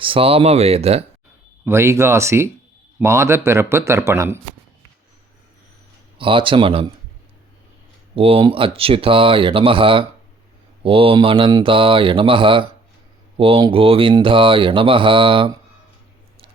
சாமவேத வைகாசி மாத பிறப்பு தர்ப்பணம். ஆச்சமனம். ஓம் அச்சுதாய நமஹ, ஓம் அனந்தாய நமஹ, ஓம் கோவிந்தாய நமஹ.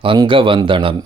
அங்கவந்தனம்.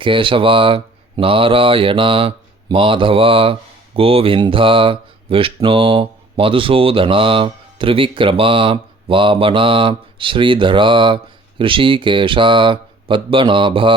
கேசவா, நாராயணா, மாதவா, கோவிந்தா, விஷ்ணு, மதுசூதனா, திரிவிக்ரமா, வாமனா, ஸ்ரீதரா, ரிஷிகேஷா, பத்மநாபா,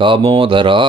தாமோதரா.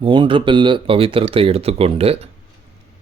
3 பில்லு பவித்திரத்தை எடுத்துக்கொண்டு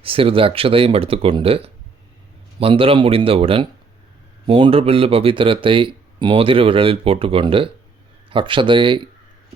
சிறிது அக்ஷதையும் எடுத்துக்கொண்டு மந்திரம் முடிந்தவுடன் 3 பில்லு பவித்திரத்தை மோதிர விரலில் போட்டுக்கொண்டு அக்ஷதையை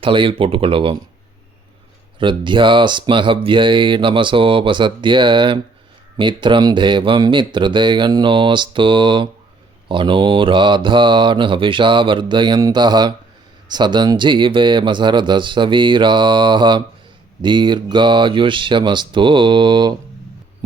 தலையில் போட்டுக்கொள்ளவும். ருத்யாஸ்மஹவ்யை நமசோபசத்ய மித்ரம் தேவம் மித்ரதேயன்னோஸ்து அனுராதான் ஹவிஷா வர்தயந்தः சதஞ்சீவேம சரதஸ்ஸ வீராः தீர்காயுஷ்யமஸ்து.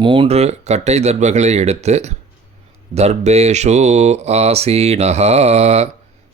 3 கட்டை தர்பங்களை எடுத்து தர்பேஷு ஆசீனஹ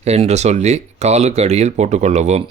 என்று சொல்லி காலுக்கு அடியில் போட்டுக்கொள்ளவும்.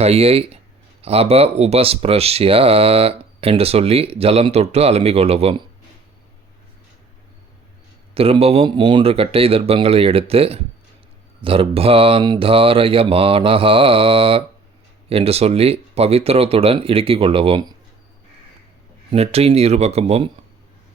கையை அப உபஸ்பிரஷ்ய என்று சொல்லி ஜலம் தொட்டு அலம்பிக்கொள்ளவும். திரும்பவும் 3 கட்டை தர்பங்களை எடுத்து தர்பாந்தாரயமானஹா என்று சொல்லி பவித்திரத்துடன் இடுக்கிக் கொள்ளவும். நெற்றியின் இரு பக்கமும்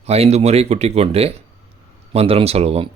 5 முறை குட்டிக்கொண்டே மந்திரம் சொல்லவும்.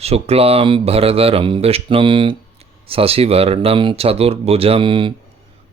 சுக்லாம் பரதரம் விஷ்ணும் சசிவர்ணம் சதுர்புஜம்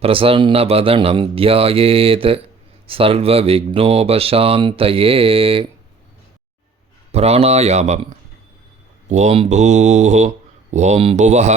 பிரசன்னவதனம் தியாயேத் சர்வ விக்னோபசாந்தயே. பிராணாயாமம். ஓம் பூः ஓம் புவः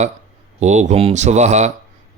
ஓகும் சுவः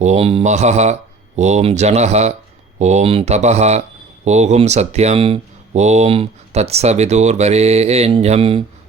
ஓம் மகः ஓம் ஜனः ஓம் தபः ஓகும் சத்யம் ஓம் தத்சவிதுர்வரேண்யம்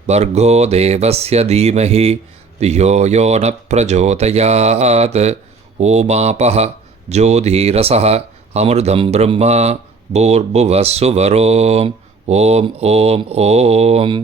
பர்கோ தேவஸ்ய தீமஹி தியோ யோ ந பிரச்சோதயாத். ஓமாபः ஜோதிரசः அமிர்தம் பிரம்மா பூர்புவः சுவரோம். ஓம் ஓம் ஓம்.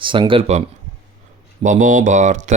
சங்கல்பம். மமோபார்த்த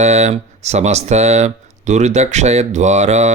சமஸ்த துரிதக்ஷயத்வாரா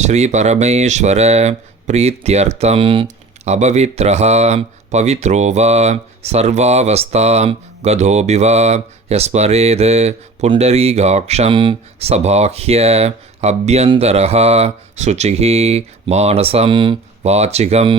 ஸ்ரீ பரமேஸ்வர பிரீத்யர்த்தம் அபவித்ரஹ பவித்ரோ வா சர்வாவஸ்தாம் கதோபிவா யஸ்மரேத் புண்டரீகாக்ஷம் சபாஹ்ய அப்யந்தரஹ சுச்சிஹி மானசம் வாச்சிகம்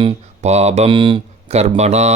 பாபம் கர்மணா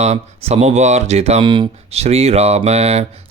சமுபார்ஜிதம் ஸ்ரீராம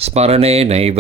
ஸ்மரணேனைவ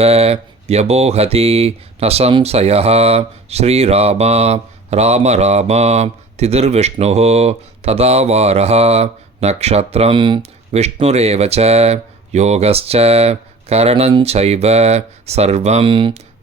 வ்யபோஹதி ந சம்சயः. ஸ்ரீராம ராம ராம திதிர்விஷ்ணுः ததாவாரः நக்ஷத்ரம் விஷ்ணுரேவ ச யோகஸ்ச கரணஞ்சைவ சர்வம்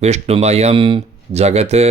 விஷ்ணுமயம் ஜகத்.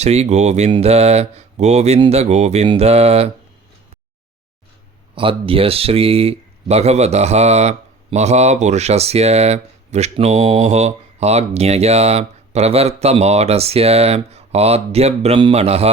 ஸ்ரீ கோவிந்த கோவிந்த கோவிந்த. அத்ய ஸ்ரீ பகவதः மகாபுருஷஸ்ய விஷ்ணோः ஆக்ஞயா பிரவர்த்தமானஸ்ய ஆத்யப்ரம்மணः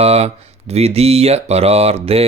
த்விதீய பரார்த்தே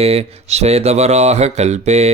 ஸ்வேதவராக கல்பே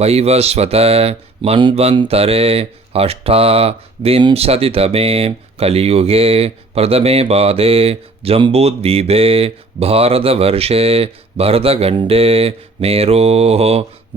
வைவஸ்வத மன்வந்தரே அஷ்டாவிம்சதிதமே கலியுகே பிரதமே பாதே ஜம்பூத்வீபே பாரதவர்ஷே பரதகண்டே மேரோः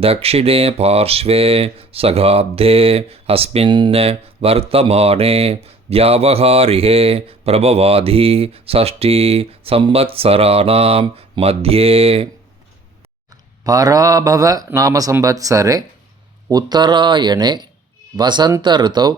दक्षिणे पार्श्वे सगाब्धे अस्मिन् वर्तमाने व्यावहारिके प्रभवाधि षष्ठी संवत्सराणां मध्ये. पराभव नाम संवत्सरे उत्तरायणे वसंत ऋतौ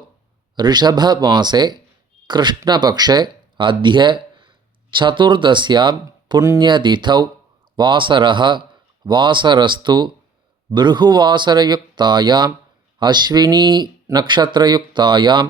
ऋषभमासे कृष्णपक्षे अद्य चतुर्दश्यां पुण्यतिथौ वासरः वासरस्तु भृगुवासरयुक्तायाम् अश्विनी नक्षत्रयुक्तायाम्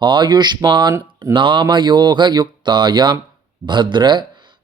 आयुष्मान् नामयोगयुक्तायां भद्र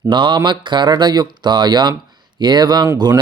नामकरणयुक्तायाम् एवं गुण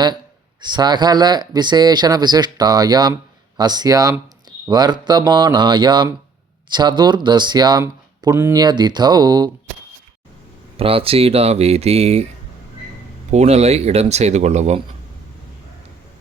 सकल विशेषणविशिष्टायाम् अस्यां वर्तमानायां चतुर्दश्यां पुण्यतिथौ. பிராச்சீனாவேதி. பூணலை இடம் செய்து கொள்ளவும்.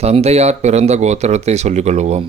தந்தையார் பிறந்த கோத்திரத்தை சொல்லிக்கொள்வோம்.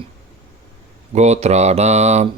கோத்ராணாம்.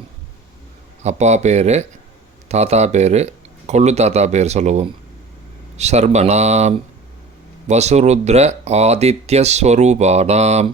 அப்பா பேர் தாத்தா பேர், கொள்ளு தாத்தா பேர் சொல்லுவோம். சர்மணாம் வசுருத்ர ஆதித்யஸ்வரூபானாம்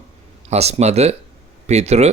அஸ்மது பித்ரு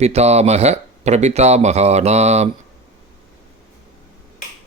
பிதாமக பிரபிதாமகானாம்.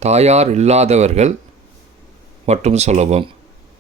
தாயார் இல்லாதவர்கள் மட்டும் சொல்லவும்.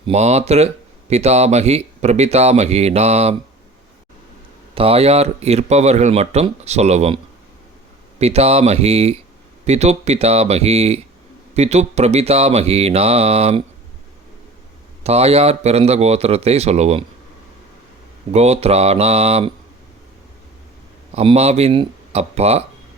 மாத்ரு பிதாமகி பிரபிதாமகீனாம். தாயார் இருப்பவர்கள் மட்டும் சொல்லவும். பிதாமகி பிது பிதாமகி பிது பிரபிதாமகீனாம். தாயார் பிறந்த கோத்திரத்தை சொல்லவும். கோத்ரானாம் அம்மாவின் அப்பா,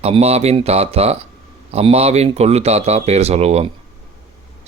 அம்மாவின் தாத்தா, அம்மாவின் கொள்ளு தாத்தா பேர் சொல்லுவோம்.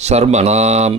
சர்மணாம்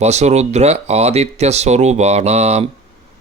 வசுருத்ர ஆதித்யஸ்வரூபானாம்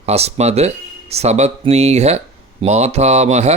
அஸ்மது சபத்னீக மாதாமக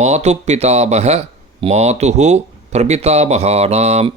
மாதுப்பிதாமக மாதுஹு பிரபிதாமகானாம்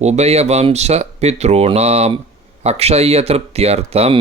உபயவம்ச பித்ருணாம் அக்ஷய திருப்தியர்த்தம்.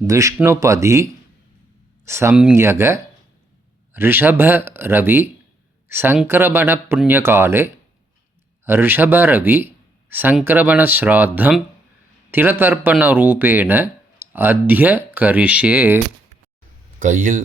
விஷ்ணுபதி சம்யக ரிஷபரவி சங்கிரமண புண்ணியகாலே ரிஷபரவி சங்கிரமணஸ்ராத்தம் திலதர்ப்பணரூபேண அத்ய கரிஷ்யே. கையில்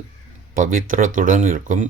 பவித்திரத்துடன் இருக்கும்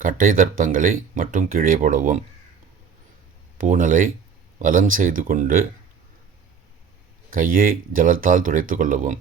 கட்டை தர்ப்பங்களை மட்டும் கீழே போடவும். பூனலை வலம் செய்து கொண்டு கையை ஜலத்தால் துடைத்து கொள்ளவும்.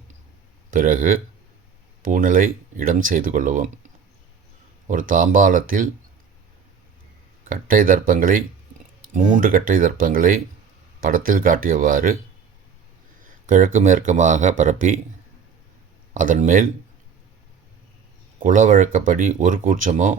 பிறகு பூனலை இடம் செய்து கொள்ளவும். ஒரு தாம்பாளத்தில் கட்டை தர்ப்பங்களை 3 கட்டை தர்ப்பங்களை படத்தில் காட்டியவாறு கிழக்கு மேற்கமாக பரப்பி அதன் மேல் குலவழக்கப்படி 1 கூர்ச்சமோ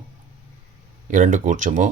2 கூர்ச்சமோ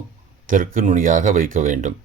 தெற்கு நுனியாக வைக்க வேண்டும்.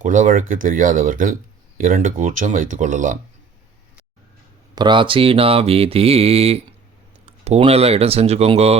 குலவழக்கு தெரியாதவர்கள் 2 கூர்ச்சம் வைத்து கொள்ளலாம். பிராச்சீனா வீதி. பூனலை இடம் செஞ்சுக்கோங்கோ.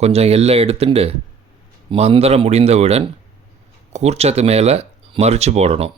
கொஞ்சம் எல்லை எடுத்துட்டு மந்திரம் முடிந்தவுடன் கூர்ச்சத்து மேலே மறித்து போடணும்.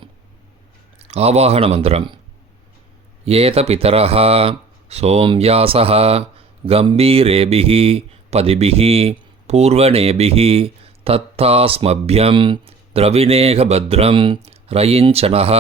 ஆவாகன மந்திரம். ஏத பிதரஹ சோம்யாசஹ கம்பீரேபிஹி பதிபிஹி பூர்வணேபிஹி தத்தாஸ்மப்யம் திரவிணேக பத்ரம் ரயிஞ்சனஹ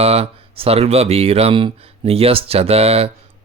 சர்வவீரம் நியஸ்சத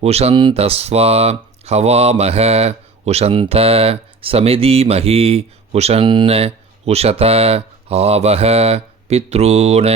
உஷந்தஸ்வா ஹவாமஹ உஷந்த சமிதீமஹி உஷன் உஷத ஆவஹ பித்ரூன்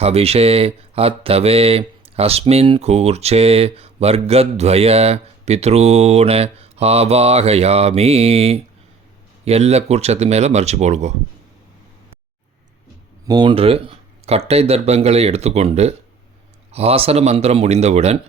ஹவிஷே அத்தவே அஸ்மின் கூர்ச்சே வர்க்கத்வய பித்ரூன் ஆவாகயாமி. எல்லா கூர்ச்சத்து மேலே மறித்து போடுங்கோ. 3 கட்டை தர்ப்பங்களை எடுத்துக்கொண்டு ஆசன மந்திரம் முடிந்தவுடன்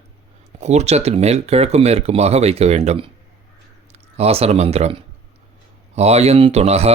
கூர்ச்சத்தின் மேல் கிழக்கு மேற்குமாக வைக்க வேண்டும். ஆசன மந்திரம். ஆயந்துணஹ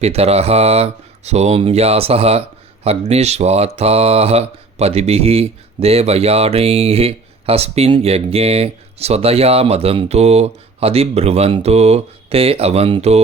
பிதரஹ சோம்யாசஹ அக்னிஸ்வாத்தாஹ பதிபிஹி தேவயானைஹி அஸ்மின் யஜ்ஞே ஸ்வதயா மதந்தோ அதிப்ருவந்தோ தே அவந்தோ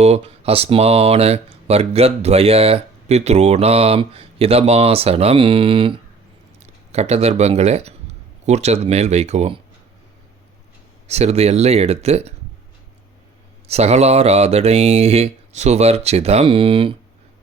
அஸ்மான் வர்க்கத்வய பித்ருணாம் இதமாசனம். கட்டதர்ப்பங்களை கூர்ச்சத்து மேல் வைக்கவும். சிறிது எல்லை எடுத்து சகலாராதனை சுவர்ச்சிதம்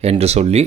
என்று சொல்லி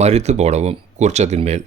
மறித்து போடவும் கூர்ச்சத்தின் மேல்.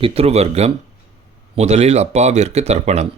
பித்ருவர்க்கம். முதலில் அப்பாவிற்கு தர்ப்பணம்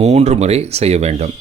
3 முறை செய்ய வேண்டும்.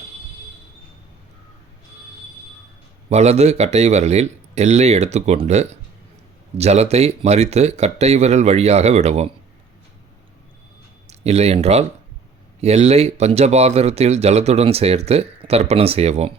வலது கட்டை விரலில் எல்லை எடுத்துக்கொண்டு ஜலத்தை மறித்து கட்டை விரல் வழியாக விடவும். இல்லையென்றால் எல்லை பஞ்சபாத்திரத்தில் ஜலத்துடன் சேர்த்து தர்ப்பணம் செய்யவும்.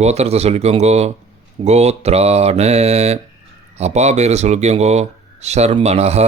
கோத்திரத்தை சொல்லிக்கோங்கோ. கோத்ரான. அப்பா பேர் சொல்லிக்கோங்கோ. ஷர்மணஹ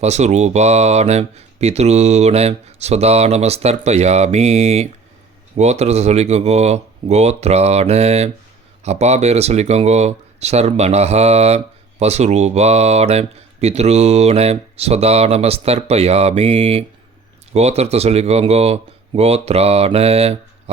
வசுரூபான பித்ருன ஸ்வதானமஸ்தர்ப்பயாமி. கோத்திரத்தை சொல்லிக்கோங்கோ. கோத்ரான. அப்பா பேர் சொல்லிக்கோங்கோ. ஷர்மணஹ வசுரூபான பித்ருன ஸ்வதானமஸ்தர்ப்பயாமி. கோத்திரத்தை சொல்லிக்கோங்கோ. கோத்ரான.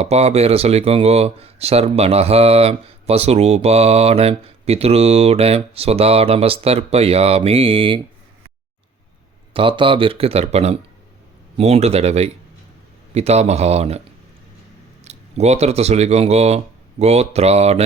அப்பா பேரை சொல்லிக்கோங்கோ. ஷர்மணஹ வசுரூபான பித்ருன ஸ்வதானமஸ்தர்ப்பயாமி. தாத்தாவிற்கு தர்ப்பணம் 3 தடவை. பிதாமகான். கோத்திரத்தை சொல்லிக்கோங்கோ. கோத்ரான.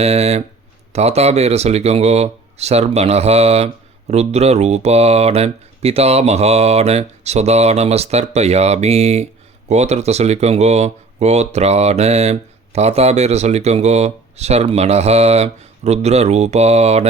தாத்தா பேரை சொல்லிக்கோங்கோ. சர்மணஹ. ருத்ரரூபான பிதாமகான ஸ்வதா நமஸ்தர்ப்பயாமி. கோத்திரத்தை சொல்லிக்கோங்கோ. கோத்ரான. தாத்தா பேரை சொல்லிக்கோங்கோ. சர்மணஹ. ருத்ரரூபான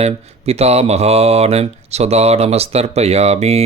பிதாமகான ஸ்வதா நமஸ்தர்ப்பயாமி.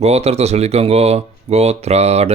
கோத்திரத்தை சொல்லிக்கோங்கோ. கோத்ரான.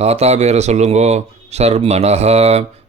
தாத்தா பேரை சொல்லுங்கோ. சர்மணஹ.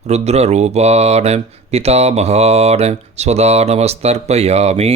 ருத்ரரூபான பிதாமகான ஸ்வதா நமஸ்தர்ப்பயாமி.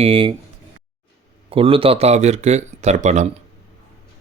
கொள்ளு தாத்தாவிற்கு தர்ப்பணம்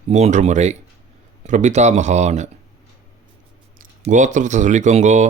3 முறை. பிரபிதாமகான. கோத்திரத்தை சொல்லிக்கோங்கோ.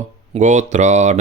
கோத்ரான.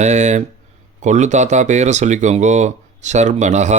கொள்ளு தாத்தா பேரை சொல்லிக்கோங்கோ. சர்மணஹ.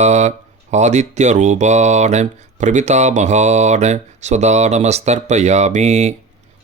ஆதித்ய ரூபான பிரபிதாமகான ஸ்வதா நமஸ்தர்ப்பயாமி.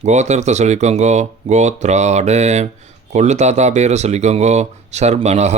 கோத்திரத்தை சொல்லிக்கோங்கோ. கோத்ரான. கொள்ளு தாத்தா பேரை சொல்லிக்கோங்கோ. சர்மணஹ.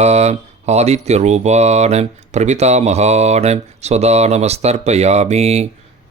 ஆதித்ய ரூபான பிரபிதாமகான ஸ்வதா நமஸ்தர்ப்பயாமி.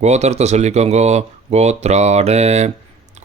கோத்திரத்தை சொல்லிக்கோங்கோ. கோத்ரான.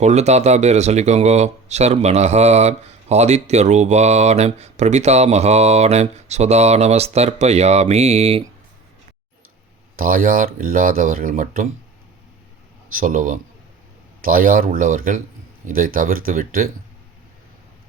கொள்ளு தாத்தா பேரை சொல்லிக்கோங்கோ. சர்மணஹ. ஆதித்ய ரூபான பிரபிதாமகான ஸ்வதா நமஸ்தர்ப்பயாமி. தாயார் இல்லாதவர்கள் மட்டும் சொல்லவும். தாயார் உள்ளவர்கள் இதை தவிர்த்துவிட்டு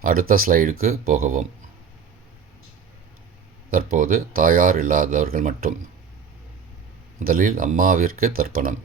அடுத்த ஸ்லைடுக்கு போகவும். தற்போது தாயார் இல்லாதவர்கள் மட்டும். முதலில் அம்மாவிற்கு தர்ப்பணம்.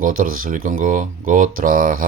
கோத்திரத்தை சொல்லிக்கோங்கோ. கோத்ராஹ.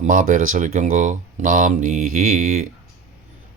அம்மா பேரை சொல்லிக்கோங்கோ. நாம் நீஹி.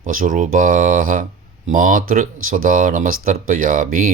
வசுரூபாஹ. மாத்ரு ஸ்வதா நமஸ்தர்ப்பயாமி.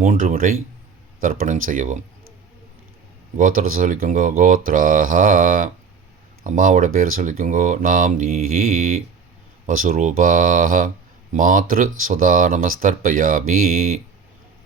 3 முறை தர்ப்பணம் செய்யவும். கோத்திரத்தை சொல்லிக்கோங்கோ. கோத்ராஹ. அம்மாவோட பேர் சொல்லிக்கோங்கோ. நாம் நீஹி. வசுரூபாஹ. மாத்ரு ஸ்வதா நமஸ்தர்ப்பயாமி.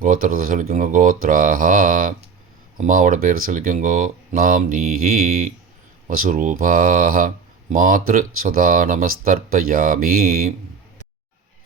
கோத்திரத்தை சொல்லிக்கோங்க. கோத்ராஹ. அம்மாவோட பேர் சொல்லிக்கோங்கோ. நாம் நீஹி. வசுரூபாஹ. மாத்ரு ஸ்வதா நமஸ்தர்ப்பயாமி.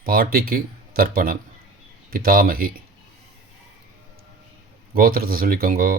பாட்டிக்கு தர்ப்பணம். பிதாமகி. கோத்திரத்தை சொல்லிக்கோங்கோ.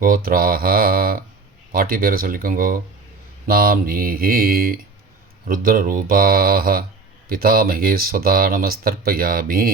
கோத்ராஹ. பாட்டி பேரை சொல்லிக்கோங்கோ. நாம் நீஹி. ருத்ரரூபாஹ. பிதாமகி ஸ்வதா நமஸ்தர்ப்பயாமி.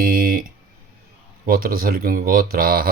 கோத்திரத்தை சொல்லிக்கோங்க. கோத்ராஹ.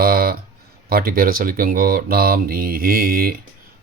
பாட்டி பேரை சொல்லிக்கோங்கோ. நாம் நீஹி.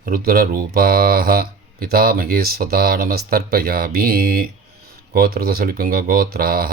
ருத்ரரூபாஹ. பிதாமகி ஸ்வதா நமஸ்தர்ப்பயாமி. கோத்திரத்தை சொல்லிக்கோங்க. கோத்ராஹ.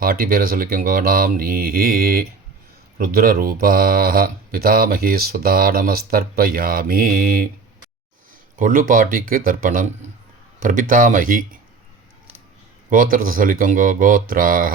பாட்டி பேரை சொல்லிக்கோங்கோ. நாம் நீஹி. ருத்ரரூபாஹ. பிதாமகி ஸ்வதா நமஸ்தர்ப்பயாமி. கொள்ளு பாட்டிக்கு தர்ப்பணம். பிரபிதாமகி. கோத்திரத்தை சொல்லிக்கோங்கோ. கோத்ராஹ.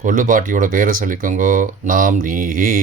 கொள்ளு பாட்டியோட பேரை சொல்லிக்கோங்கோ. நாம் நீஹி.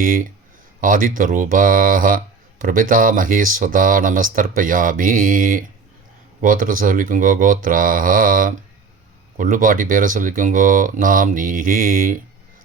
ஆதித்ய ரூபாஹ. பிரபிதாமகி ஸ்வதா நமஸ்தர்ப்பயாமி. கோத்திரத்தை சொல்லிக்கோங்கோ. கோத்ராஹ. கொள்ளு பாட்டி பேரை சொல்லிக்கோங்கோ. நாம் நீஹி.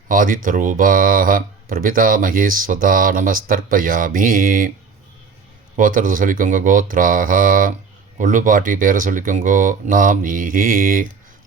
ஆதித்ய ரூபாஹ. பிரபிதாமகி ஸ்வதா நமஸ்தர்ப்பயாமி. கோத்திரத்தை சொல்லிக்கோங்க. கோத்ராஹ. கொள்ளு பாட்டி பேரை சொல்லிக்கோங்கோ. நாம் நீஹி.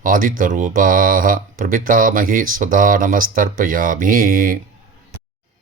ஆதித்ய ரூபாஹ. பிரபிதாமகி ஸ்வதா நமஸ்தர்ப்பயாமி.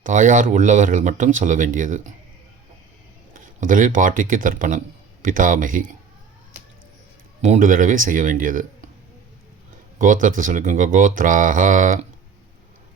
தாயார் உள்ளவர்கள் மட்டும் சொல்ல வேண்டியது. முதலில் பாட்டிக்கு தர்ப்பணம். பிதாமகி 3 தடவை செய்ய வேண்டியது. கோத்திரத்தை சொல்லிக்கோங்க. கோத்ராஹ.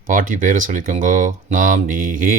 பாட்டி பேரை சொல்லிக்கோங்கோ. நாம் நீஹி.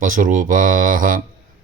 வசுரூபாஹ.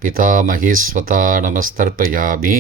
பிதாமகி ஸ்வதா நமஸ்தர்ப்பயாமி.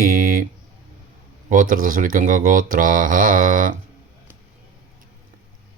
கோத்திரத்தை சொல்லிக்கோங்க. கோத்ராஹ.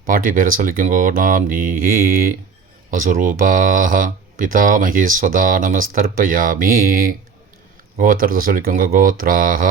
பாட்டி பேரை சொல்லிக்கோங்கோ. நாம் நீஹி. வசுரூபாஹ. பிதாமகி ஸ்வதா நமஸ்தர்ப்பயாமி. கோத்திரத்தை சொல்லிக்கோங்க. கோத்ராஹ.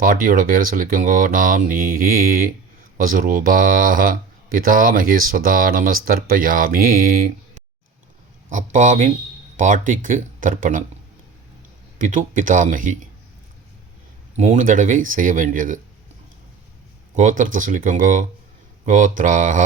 பாட்டியோட பேரை சொல்லிக்கோங்கோ. நாம் நீஹி. வசுரூபாஹ. பிதாமகி ஸ்வதா நமஸ்தர்ப்பயாமி. அப்பாவின் பாட்டிக்கு தர்ப்பணம். பிது பிதாமகி 3 தடவை செய்ய வேண்டியது. கோத்திரத்தை சொல்லிக்கோங்கோ. கோத்ராஹ.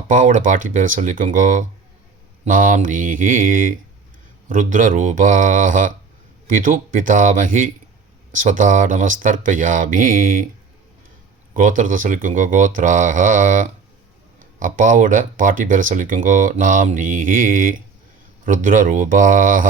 அப்பாவோட பாட்டி பேரை சொல்லிக்கோங்கோ. நாம் நீஹி. ருத்ரரூபாஹ. பிது பிதாமகி ஸ்வதா நமஸ்தர்ப்பயாமி. கோத்திரத்தை சொல்லிக்கோங்கோ. கோத்ராஹ. அப்பாவோட பாட்டி பேரை சொல்லிக்கோங்கோ. நாம் நீஹி. ருத்ரரூபாஹ.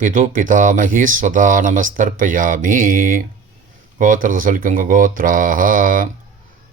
பிது பிதாமகி ஸ்வதா நமஸ்தர்ப்பயாமி. கோத்திரத்தை சொல்லிக்கோங்க. கோத்ராக.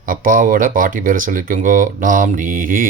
அப்பாவோட பாட்டி பேர் சொல்லிக்கோங்க. நாம் நீஹி.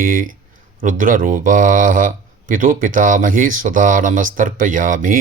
ருத்ரரூபாக. பிது பிதாமகி ஸ்வதா நமஸ்தர்ப்பயாமி.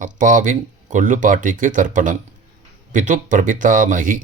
அப்பாவின் கொள்ளு பாட்டிக்கு தர்ப்பணம். பிது பிரபிதாமகி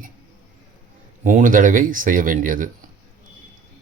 3 தடவை செய்ய வேண்டியது.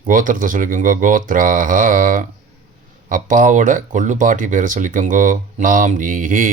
கோத்திரத்தை சொல்லிக்கோங்க. கோத்ராக. அப்பாவோட கொள்ளுப்பாட்டி பேரை சொல்லிக்கோங்க. நாம் நீஹி.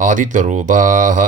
ஆதித்யரூபாக.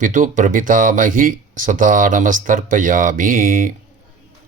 பிது பிரபிதாமகி சதா நமஸ்தர்ப்பயாமி.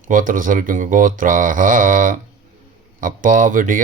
கோத்திரத்தை சொல்லிக்கோங்க. கோத்ராக. அப்பாவுடைய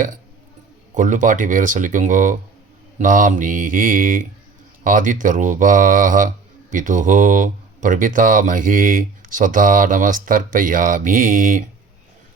கொள்ளுப்பாட்டி பேரை சொல்லிக்கோங்க. நாம் நீஹி. ஆதித்யரூபாக. பிதுஹோ பிரபிதாமகி சதா நமஸ்தர்ப்பயாமி.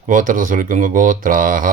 கோத்திரத்தை சொல்லிக்கோங்க. கோத்ராக.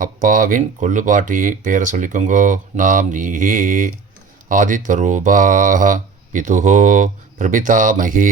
அப்பாவின் கொள்ளுப்பாட்டி பேரை சொல்லிக்கோங்க. நாம் நீஹி. ஆதித்யரூபாக. பிதுஹோ பிரபிதாமகி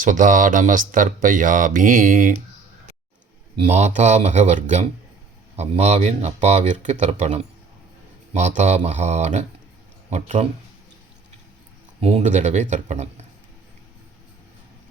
ஸ்வதா நமஸ்தர்ப்பயாமி. மாதாமக வர்க்கம். அம்மாவின் அப்பாவிற்கு தர்ப்பணம். மாதாமகான மற்றும் 3 தடவை தர்ப்பணம்.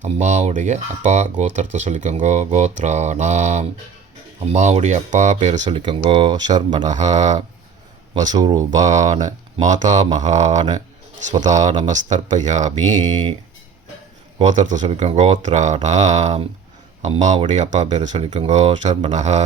அம்மாவுடைய அப்பா கோத்திரத்தை சொல்லிக்கோங்க. கோத்ரானாம். அம்மாவுடைய அப்பா பேரை சொல்லிக்கோங்க. ஷர்மனஹா. வசுரூபான மாதாமகான ஸ்வதா நமஸ்தர்ப்பயாமி. கோத்திரத்தை சொல்லிக்கோங்க. கோத்ரானாம். அம்மாவுடைய அப்பா பேரை சொல்லிக்கோங்க. ஷர்மனஹா.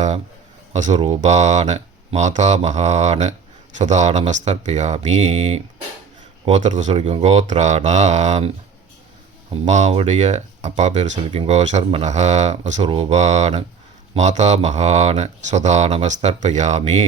வசுரூபான மாதாமகான ஸ்வதா நமஸ்தர்ப்பயாமி. கோத்திரத்தை சொல்லிக்கோங்க. கோத்ரானாம். அம்மாவுடைய அப்பா பேர் சொல்லிக்கோங்க. ஷர்மனஹ. வசுரூபான மாதாமகான ஸ்வதா நமஸ்தர்ப்பயாமி.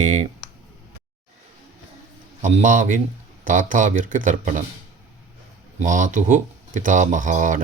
அம்மாவின் தாத்தாவிற்கு தர்ப்பணம். மாதுஹு பிதாமகான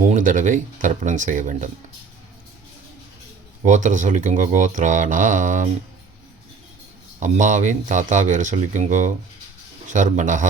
3 தடவை தர்ப்பணம் செய்ய வேண்டும். கோத்திரத்தை சொல்லிக்கோங்க. கோத்ரானாம். அம்மாவின் தாத்தா பேர் சொல்லிக்கோங்க. ஷர்மனஹ.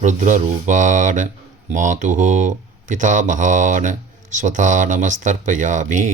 ருத்ரரூபான மாதுஹோ பிதாமகான ஸ்வதா நமஸ்தர்ப்பயாமி.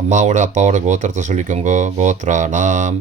அம்மாவோட அப்பாவோட கோத்திரத்தை சொல்லிக்கோங்க. கோத்ரானாம்.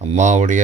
அம்மாவுடைய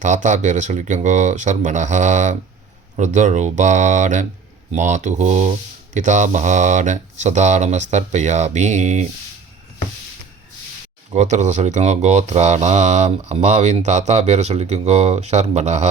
தாத்தா பேரை சொல்லிக்கோங்க. ஷர்மனஹ. ருத்ரரூபான மாதுஹோ பிதாமகான ஸ்வதா நமஸ்தர்ப்பயாமி. கோத்திரத்தை சொல்லிக்கோங்க. கோத்ரானாம். அம்மாவின் தாத்தா பேரை சொல்லிக்கோங்க. ஷர்மனஹ.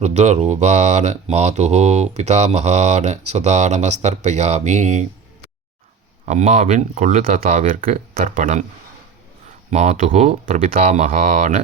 ருத்ரரூபான மாதுஹோ பிதாமகான ஸ்வதா நமஸ்தர்ப்பயாமி. அம்மாவின் கொள்ளு தாத்தாவிற்கு தர்ப்பணம். மாதுஹோ பிரபிதாமகான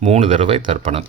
3 தடவை தர்ப்பணம்.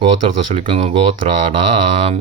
கோத்திரத்தை சொல்லிக்கோங்க. கோத்ரானாம்.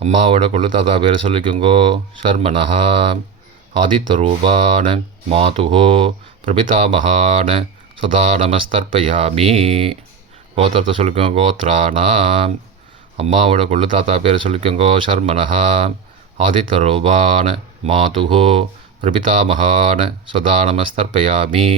அம்மாவோட கொள்ளு தாத்தா பேரை சொல்லிக்கோங்க. ஷர்மனஹ. ஆதித்யரூபான மாதுஹோ பிரபிதாமகான ஸ்வதா நமஸ்தர்ப்பயாமி. கோத்திரத்தை சொல்லிக்கோங்க. கோத்ரானாம். அம்மாவோட கொள்ளு தாத்தா பேரை சொல்லிக்கோங்க. ஷர்மனஹ. ஆதித்யரூபான மாதுஹோ பிரபிதாமகான ஸ்வதா நமஸ்தர்ப்பயாமி.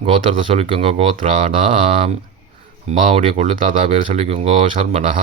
கோத்திரத்தை சொல்லிக்கோங்க. கோத்ரானாம். அம்மாவுடைய கொள்ளு தாத்தா பேரை சொல்லிக்கோங்க. ஷர்மனஹ.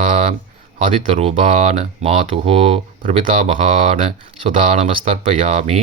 ஆதித்யரூபான மாதுஹோ பிரபிதாமகான ஸ்வதா நமஸ்தர்ப்பயாமி.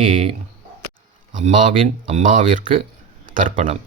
அம்மாவின் அம்மாவிற்கு தர்ப்பணம்.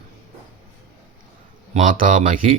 மாதாமகி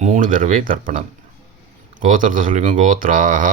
3 தடவை தர்ப்பணம். கோத்திரத்தை சொல்லிக்கோங்க. கோத்ராக.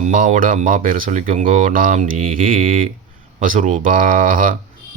அம்மாவோட அம்மா பேரை சொல்லிக்கோங்க. நாம் நீஹி. வசுரூபாக.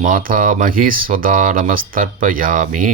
மாதாமகி ஸ்வதா நமஸ்தர்ப்பயாமி.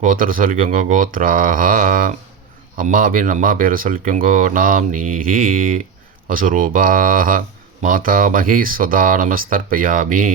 கோத்திரத்தை சொல்லிக்கோங்க. கோத்ராக. அம்மாவின் அம்மா பேரை சொல்லிக்கோங்க. நாம் நீஹி. வசுரூபாக. மாதாமகி ஸ்வதா நமஸ்தர்ப்பயாமி.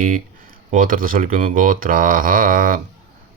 கோத்திரத்தை சொல்லிக்கோங்க. கோத்ராக.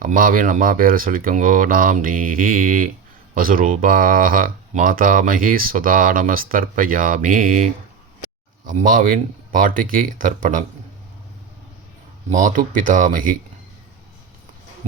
அம்மாவின் அம்மா பேரை சொல்லிக்கோங்க. நாம் நீஹி. வசுரூபாக. மாதாமகி ஸ்வதா நமஸ்தர்ப்பயாமி. அம்மாவின் பாட்டிக்கு தர்ப்பணம். மாது பிதாமகி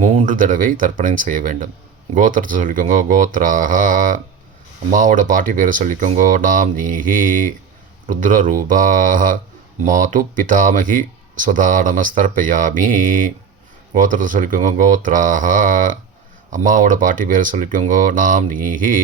3 தடவை தர்ப்பணம் செய்ய வேண்டும். கோத்திரத்தை சொல்லிக்கோங்க. கோத்ராக. அம்மாவோட பாட்டி பேரை சொல்லிக்கோங்க. நாம் நீஹி. ருத்ரரூபாக. மாது பிதாமகி ஸ்வதா நமஸ்தர்ப்பயாமி. கோத்திரத்தை சொல்லிக்கோங்க. கோத்ராக. அம்மாவோட பாட்டி பேரை சொல்லிக்கோங்க. நாம் நீஹி.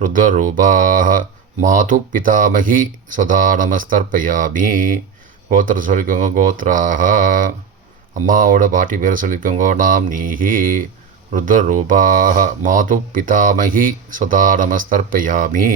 ருத்ரரூபாக. மாது பிதாமகி ஸ்வதா நமஸ்தர்ப்பயாமி. கோத்திரத்தை சொல்லிக்கோங்க. கோத்ராக. அம்மாவோட பாட்டி பேரை சொல்லிக்கோங்க. நாம் நீஹி ருத்ரரூபாக மாது பிதாமகி சுதா நமஸ்தர்ப்பயாமி.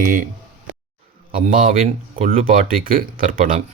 அம்மாவின் கொள்ளு பாட்டிக்கு தர்ப்பணம்.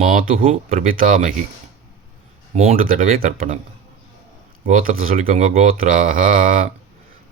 மாதுஹு பிரபிதாமகி 3 தடவை தர்ப்பணம். கோத்திரத்தை சொல்லிக்கோங்க. கோத்ராக.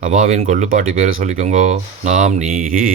அம்மாவின் கொள்ளுப்பாட்டி பேரை சொல்லிக்கோங்க. நாம் நீஹி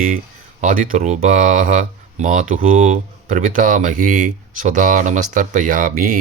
ஆதித்யரூபாக மாதுஹு பிரபிதாமகி சுதா நமஸ்தர்ப்பயாமி.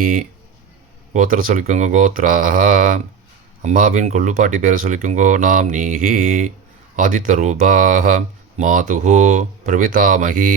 கோத்திரம் சொல்லிக்கோங்க. கோத்ராக. அம்மாவின் கொள்ளுப்பாட்டி பேரை சொல்லிக்கோங்க. நாம் நீஹி ஆதித்யரூபாக மாதுஹு பிரபிதாமகி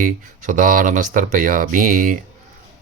சுதா நமஸ்தர்ப்பயாமி.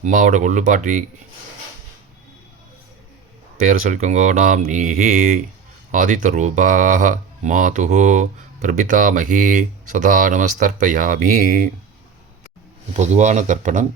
அம்மாவோட கொள்ளுப்பாட்டி பேர் சொல்லிக்கோங்க. நாம் நீஹி ஆதித்யரூபாக மாதுஹு பிரபிதாமகி சதா நமஸ்தர்ப்பயாமி. பொதுவான தர்ப்பணம்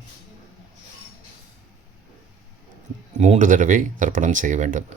3 தடவை தர்ப்பணம் செய்ய வேண்டும்.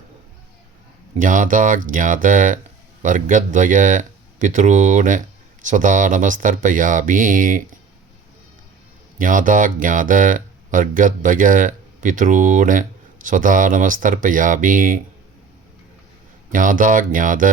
ஞாதா ஞாத வர்க்கத்வய பித்ரூன் சதா நமஸ்தர்ப்பயாமி. ஞாதா ஞாத வர்க்கத்வய பித்ரூன் சதா நமஸ்தர்ப்பயாமி. ஞாதா ஞாத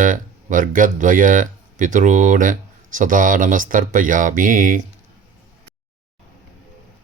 வர்க்கத்வய பித்ரூன் சதா நமஸ்தர்ப்பயாமி.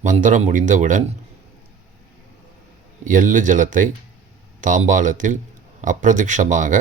மந்திரம் முடிந்தவுடன் எள்ளு ஜலத்தை தாம்பாளத்தில் அப்பிரதிக்ஷமாக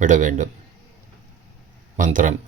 விட வேண்டும். மந்திரம்.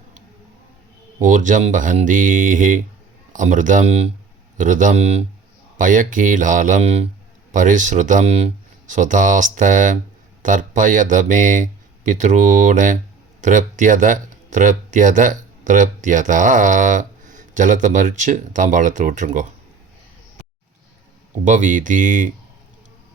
ஊர்ஜம் வஹந்தீஹி அமிர்தம் ருதம் பயக்கீலாலம் பரிஸ்ருதம் ஸ்வதாஸ்த தர்ப்பயதமே பித்ரூன் திருப்தியத திருப்தியத திருப்தியதா. ஜலத்தை மறித்து தாம்பாளத்தில் விட்டுருங்கோ. உபவீதி.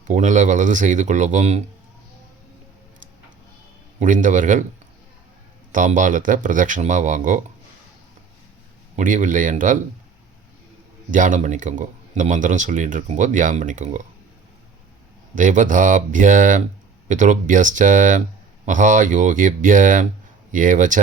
பூணலை வலது செய்து கொள்ளவும். முடிந்தவர்கள் தாம்பாளத்தை பிரதட்சணமாக வாங்கோ. முடியவில்லை என்றால் தியானம் பண்ணிக்கோங்க. இந்த மந்திரம் சொல்லிகிட்டு இருக்கும்போது தியானம் பண்ணிக்கோங்க. தேவதாபிய பித்ருபியஸ்ச மகாயோகிபிய ஏவச்ச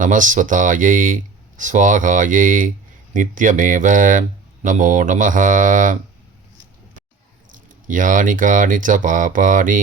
நமஸ்வதாயை ஸ்வாகாயை நித்யமேவ நமோ நமः. யானி கானி ச பாபானி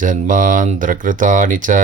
ஜன்மாந்திரகிருதானி ச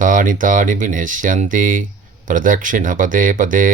தானி தானி விநஷ்யந்தி பிரதக்ஷிண பதே பதே.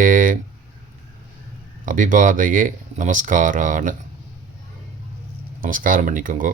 அபிபாதையே நமஸ்காரான்னு நமஸ்காரம் பண்ணிக்கோங்க.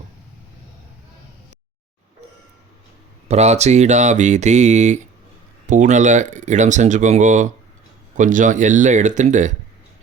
பிராச்சீனா வீதி. பூனலை இடம் செஞ்சுக்கோங்கோ. கொஞ்சம் எல்லை எடுத்துட்டு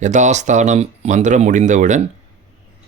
யதாஸ்தானம் மந்திரம் முடிந்தவுடன்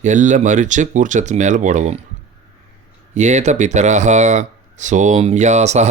எல்லை மறித்து கூர்ச்சத்து மேலே போடவும். ஏத பிதரஹ சோம்யாசஹ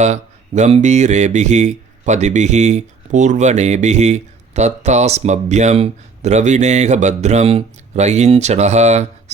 கம்பீரேபிஹி பதிபிஹி பூர்வனேபிஹி தத்தாஸ்மப்யம் திரவிணேக பத்ரம் ரயிஞ்சனஹ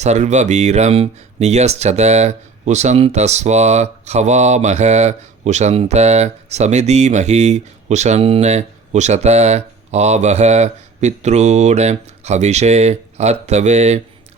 சர்வவீரம் நியஸ்சத உசந்தஸ்வா ஹவாமஹ உஷந்த சமிதீமஹி உஷன் உஷத ஆவஹ பித்ரூன் ஹவிஷே அத்தவே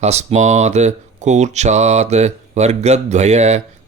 அஸ்மாத் கூர்ச்சாத் வர்க்கத்வய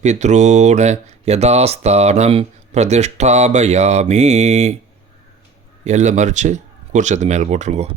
பித்ரூன் யதாஸ்தானம் பிரதிஷ்டாபயாமி. எல்லாம் மறித்து கூர்ச்சத்து மேலே போட்டுருங்கோ.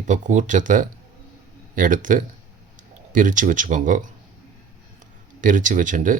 இப்போ கூர்ச்சத்தை எடுத்து பிரித்து வச்சுக்கோங்க. பிரித்து வச்சுட்டு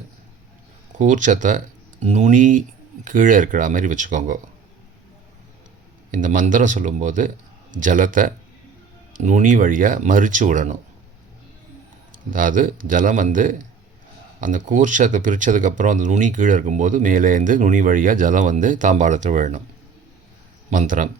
கூர்ச்சத்தை நுனி கீழே இருக்கிற மாதிரி வச்சுக்கோங்க. இந்த மந்திரம் சொல்லும்போது ஜலத்தை நுனி வழியாக மறித்து விடணும். அதாவது ஜலம் அந்த கூர்ச்சத்தை பிரித்ததுக்கப்புறம் அந்த நுனி கீழே இருக்கும்போது மேலேருந்து நுனி வழியாக ஜலம் தாம்பாளத்தில் விழணும். மந்திரம்.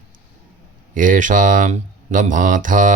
ஏஷாம் ந மாதா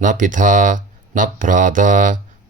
ந பிதா ந பிராதா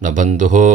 ந பந்துஹோ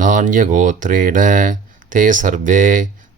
நான்யகோத்ரேன தே சர்வே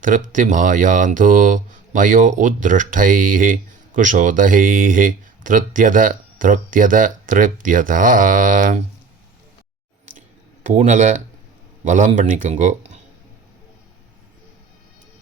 திருப்திமாயாந்தோ மயோ உத்ருஷ்டைः குஷோதகைः திருப்தியத திருப்தியத திருப்தியதா. பூனலை வலம் பண்ணிக்கோங்கோ.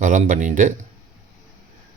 வலம் பண்ணிட்டு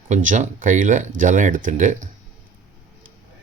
கொஞ்சம் கையில் ஜலம் எடுத்துட்டு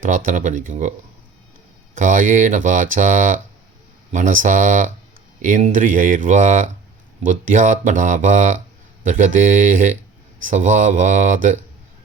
பிரார்த்தனை பண்ணிக்கோங்க. காயேன வாச்சா மனசா இந்திரியைர்வா புத்தியாத்மனாவா பிருகதேஹ சவாவாத்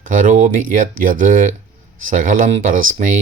கரோமி யத் யத் சகலம் பரஸ்மை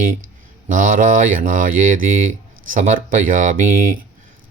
நாராயணாயேதி சமர்ப்பயாமி.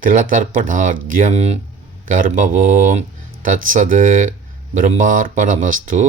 திலதர்ப்பணாக்யம் கர்மவோம் தத்சது பிரம்மார்ப்பணமஸ்து.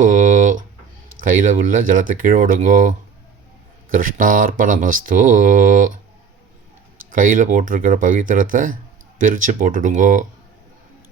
கையில் உள்ள ஜலத்தை கீழே விடுங்கோ. கிருஷ்ணார்ப்பணமஸ்து. கையில் போட்டிருக்கிற பவித்திரத்தை பிரித்து போட்டுடுங்கோ.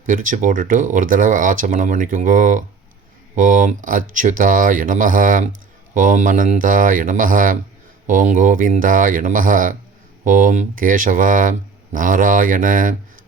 பிரித்து போட்டுட்டு ஒரு தடவை ஆச்சமனம் பண்ணிக்குங்கோ. ஓம் அச்சுதாய நமஹ, ஓம் அனந்தாய நமஹ, ஓம் கோவிந்தாய நமஹ, ஓம் கேசவ நாராயண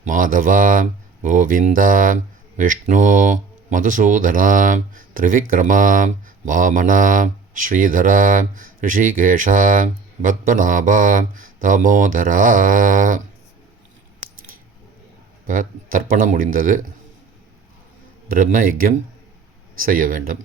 மாதவ கோவிந்தா விஷ்ணு மதுசூதனா திரிவிக்ரமா வாமனா ஸ்ரீதரா ரிஷிகேஷா பத்மநாபா தாமோதரா. இப்போ தர்ப்பணம் முடிந்தது. பிரம்ம யஜ்யம் செய்ய வேண்டும்.